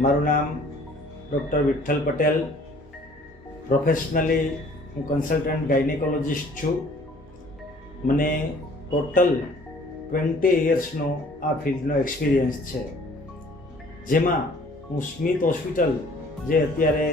મારું નામ doctor Vitthal Patel. Professionally હું કન્સલ્ટન્ટ ગાયનેકોલોજિસ્ટ છું. મને ટોટલ 20 યર્સનો આ ફિલ્ડનો એક્સપિરિયન્સ છે, જેમાં હું સ્મિત હોસ્પિટલ જે અત્યારે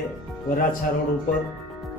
વરાછા રોડ ઉપર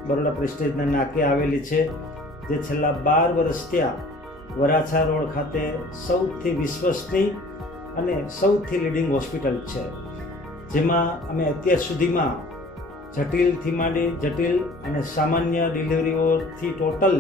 બરોડા પ્રેસ્ટેજના નાકે આવેલી છે, જે છેલ્લા 12 વર્ષ ત્યાં વરાછા રોડ ખાતે સૌથી વિશ્વસનીય અને સૌથી લીડિંગ હોસ્પિટલ છે, જેમાં અમે અત્યાર સુધીમાં જટિલથી માંડી જટિલ અને સામાન્ય ડિલિવરીઓથી ટોટલ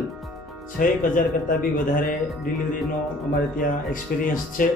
6,000 કરતાં બી વધારે ડિલિવરીનો અમારે ત્યાં એક્સપિરિયન્સ છે.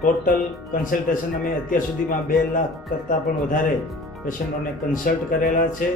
ટોટલ કન્સલ્ટેશન અમે અત્યાર સુધીમાં 2 લાખ કરતાં પણ વધારે પેશન્ટોને કન્સલ્ટ કરેલા છે,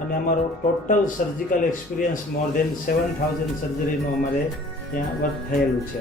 અને અમારો ટોટલ સર્જિકલ એક્સપિરિયન્સ મોર દેન 7,000 સર્જરીનું અમારે ત્યાં વર્ક થયેલું છે,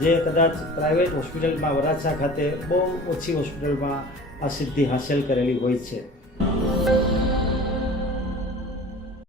જે કદાચ પ્રાઇવેટ હોસ્પિટલમાં વરાછા ખાતે બહુ ઓછી હોસ્પિટલમાં આ સિદ્ધિ હાંસલ કરેલી હોય છે.